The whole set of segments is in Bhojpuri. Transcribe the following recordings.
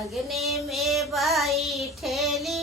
अग्नि में बैठेली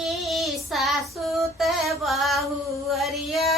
सासु त बाहुअरिया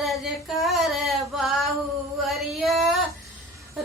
रजकर बाहुअरिया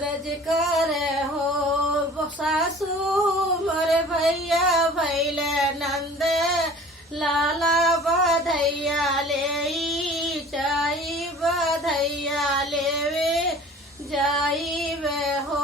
रजकर हो सासु मोर भैया भैल नंद लाला बधैया ले जाई बधैया लेवे जाई वे हो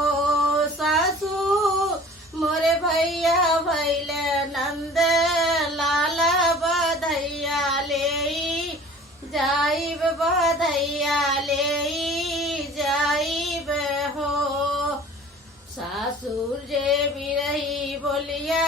सासु मोरे भैया भैल नंद लाला बधैया ले जाइब बधैया ले जाइब हो सासुर जे बिरही बोलिया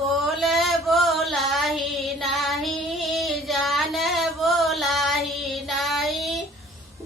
बोले बोलाही नाही जान बोलाही नाही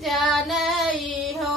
जानई हो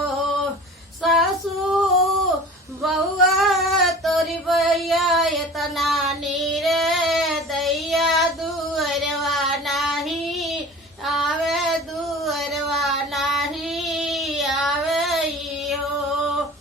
सासू बउआ तोरी भैया इतना नीर दैया दुअरवा नाही आवे दुअरवा नाही आवे हो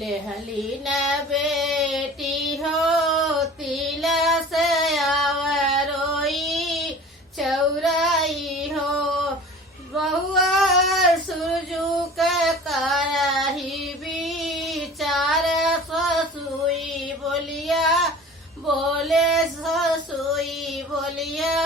लेहली न बेटी हो तिला से आवरोई चौराई हो बहुआ सुरजू के करही विचार ससुई बोलिया बोले ससुई बोलिया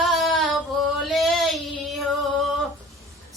बोले हो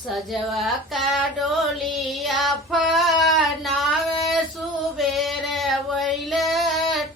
सजवा का डोलिया फनावे सुबेरे वैले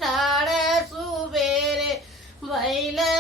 ठाड़े सुबेरे वैले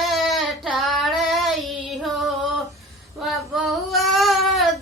ठाड़ई हो बहुआ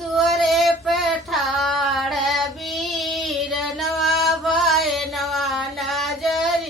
दुआरे पे ठाड़ वीर नवा भाई नवा नजर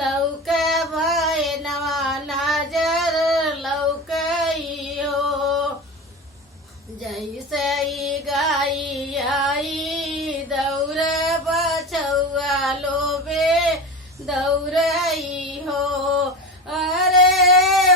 लौके भाई नवा नजर लौकई हो जैसे गाई आई दौड़ बछुआ लोबे दौड़ई हो अरे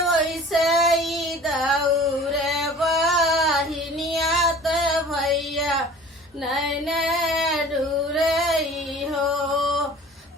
वैसे ही दौड़ भैया नैन डूरई हो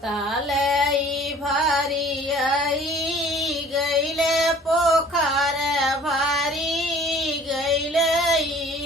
तालई भारी आई गईले पोखर भारी गईले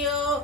हो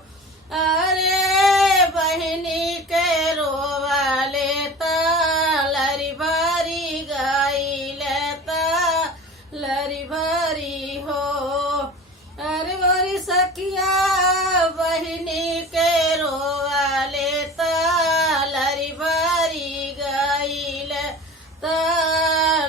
अरे बहनी के रोवाले लरी भारी गईले लरी भारी हो अरे बोरी सखिया बहनी के रोवाले लरी भारी गईल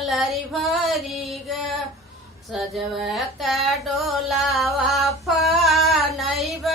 लरी भारी ग सजवा का डोलावा फनैब